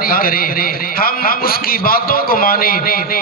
داری کریں، ہم اس کی باتوں کو مانیں،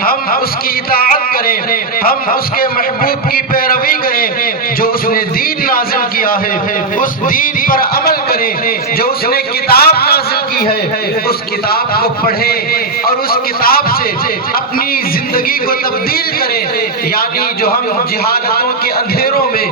ہم اس کی اطاعت کریں، ہم اس کے محبوب کی پیروی کریں، جو اس نے دین نازل کیا ہے اس دین پر عمل کریں، جو اس نے کتاب نازل کی ہے اس کتاب کو پڑھیں اور اس کتاب سے اپنی زندگی کو تبدیل کریں۔ یعنی جو ہم جہالتوں کے اندھیروں میں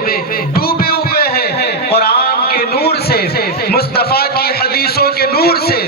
ڈوبے ہوئے ہیں، قرآن کے نور سے، مصطفیٰ کی حدیثوں کے نور سے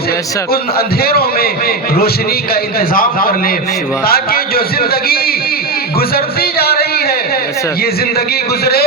ان اندھیروں میں روشنی کا انتظام کر لیں، تاکہ جو زندگی گزرتی جا رہی ہے یہ زندگی گزرے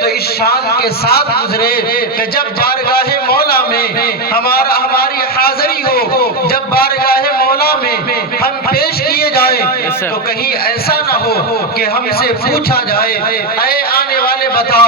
تو اس شان کے ساتھ گزرے کہ جب بارگاہ مولا میں ہماری حاضری ہو، جب بارگاہ مولا میں ہم پیش کیے جائیں تو کہیں ایسا نہ ہو کہ ہم سے پوچھا جائے، اے آنے والے بتا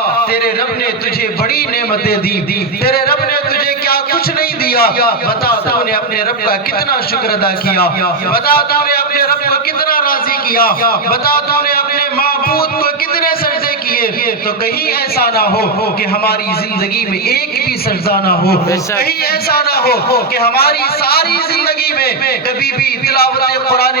تیرے رب نے تجھے بڑی نعمتیں دی، تیرے رب نے تجھے کیا کچھ نہیں دیا، بتا تو نے اپنے رب کا کتنا شکر ادا کیا، بتا تو نے اپنے رب کو کتنا راضی کیا، بتا تو نے اپنے معبود کو کتنے سجدے کیے۔ تو کہیں ایسا نہ ہو کہ ہماری زندگی میں ایک بھی سجدہ نہ ہو، کہیں ایسا نہ ہو کہ ہماری ساری زندگی میں کبھی بھی تلاوت قرآن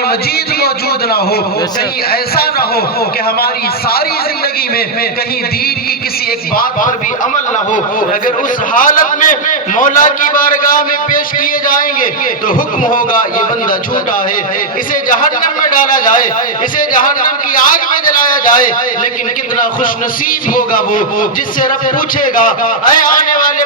مجید موجود نہ ہو، کہیں ایسا نہ ہو کہ ہماری ساری زندگی میں کہیں دین کی کسی ایک بات پر بھی عمل نہ ہو۔ اگر اس حالت میں مولا کی بارگاہ میں پیش کیے جائیں گے تو حکم ہوگا یہ بندہ جھوٹا ہے، اسے جہنم میں ڈالا جائے، اسے جہنم کی آگ میں جلایا جائے۔ لیکن کتنا خوش نصیب ہوگا وہ جس سے رب پوچھے گا، اے آنے والے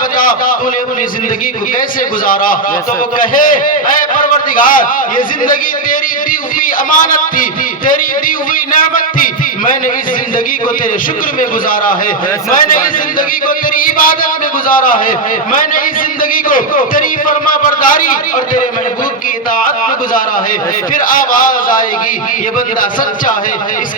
بتا تو نے اپنی زندگی کو کیسے گزارا، تو وہ کہے، اے پروردگار یہ زندگی تیری دی ہوئی امانت تھی، تیری دی ہوئی نعمت تھی، میں نے اس زندگی کو تیرے شکر میں گزارا ہے، میں نے اس زندگی کو تیری عبادت میں گزارا ہے، میں نے اس زندگی کو تیری فرما برداری اور تیرے محبوب کی اطاعت میں گزارا ہے۔ پھر آواز آئے گی یہ بندہ سچا ہے، اس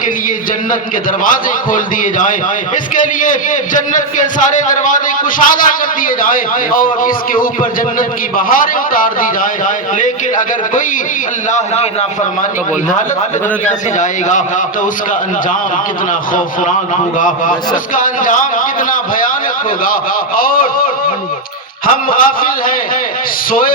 کے لیے جنت کے دروازے کھول دیے جائیں، اس کے لیے جنت کے سارے دروازے کشادہ کر دیے جائیں اور اس کے اوپر جنت کی بہاریں اتار دی جائیں۔ لیکن اگر کوئی اللہ کی نافرمانی کی حالت میں دنیا سے جائے گا تو اس کا انجام کتنا خوفناک ہوگا، اس کا انجام کتنا بھیانک ہوگا۔ اور ہم غافل ہیں، سوئے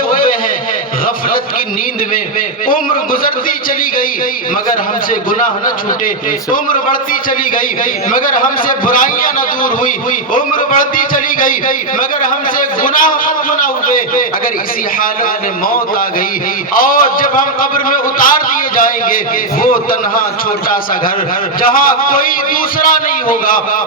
ہوئے ہیں غفلت کی نیند میں، عمر گزرتی چلی گئی مگر ہم سے گناہ نہ چھوٹے، عمر بڑھتی چلی گئی مگر ہم سے برائیاں نہ دور ہوئی، عمر بڑھتی چلی گئی مگر ہم سے گناہ ختم نہ ہوئے۔ اگر اسی حالت میں موت آ گئی اور جب ہم قبر میں اتار دیے جائیں گے وہ تنہا چھوٹا سا گھر جہاں کوئی دوسرا نہیں ہوگا،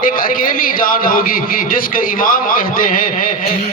ایک اکیلی جان ہوگی جس کو امام کہتے ہیں،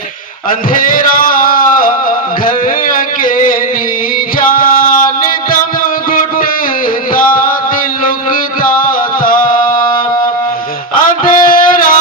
اندھیرا گھر اکیلی جان دم گھٹتا دل اگتا تھا، اندھیرا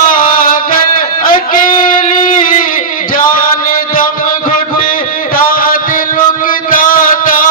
گھر اکیلی جان دم گھٹتا دل اگتا تھا،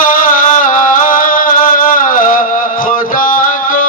خدا کو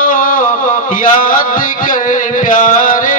یاد کر پیارے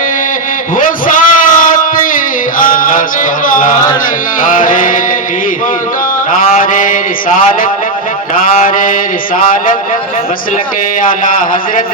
وہ ساتھ آنے نعرے رسالت، نعرے رسالت، مسلک اعلیٰ حضرت،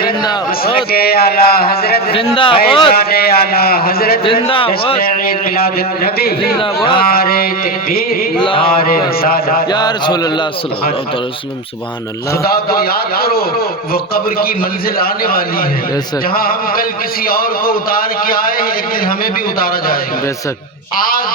مسلک اعلیٰ حضرت، فیضان اعلیٰ حضرت، جشن عید میلاد النبی، نعرے تکبیر، نعرے رسالت۔ یا رسول اللہ صلی اللہ علیہ وسلم، سبحان اللہ۔ خدا کو یاد کرو، وہ قبر کی منزل آنے والی ہے جہاں ہم کل کسی اور کو اتار کے آئے ہیں، ایک دن ہمیں بھی اتارا جائے گا۔ بے شک آج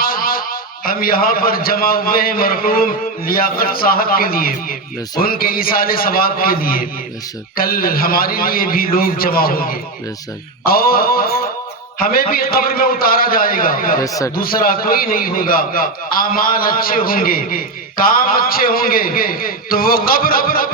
ہم یہاں پر جمع ہوئے ہیں مرحوم لیاقت صاحب کے لیے، ان کے ایصال ثواب کے لیے، کل ہمارے لیے بھی لوگ جمع ہوں گے اور ہمیں بھی قبر میں اتارا جائے گا، دوسرا کوئی نہیں ہوگا۔ اعمال اچھے ہوں گے، کام اچھے ہوں گے تو وہ قبر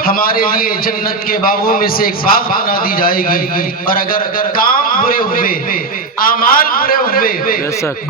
ہمارے لیے جنت کے باغوں میں سے ایک باغ بنا دی جائے گی، اور اگر کام برے ہوئے، اعمال برے ہوئے،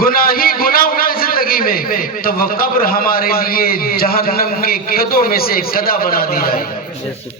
گناہ ہی گناہ ہوئے زندگی میں تو وہ قبر ہمارے لیے جہنم کے قدوں میں سے ایک قدہ بنا دی جائے گی۔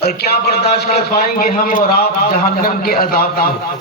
اور کیا برداشت کر پائیں گے ہم اور آپ جہنم کے عذاب کو؟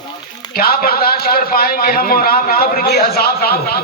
کیا برداشت کر پائیں گے ہم اور آپ قبر کے عذاب کو؟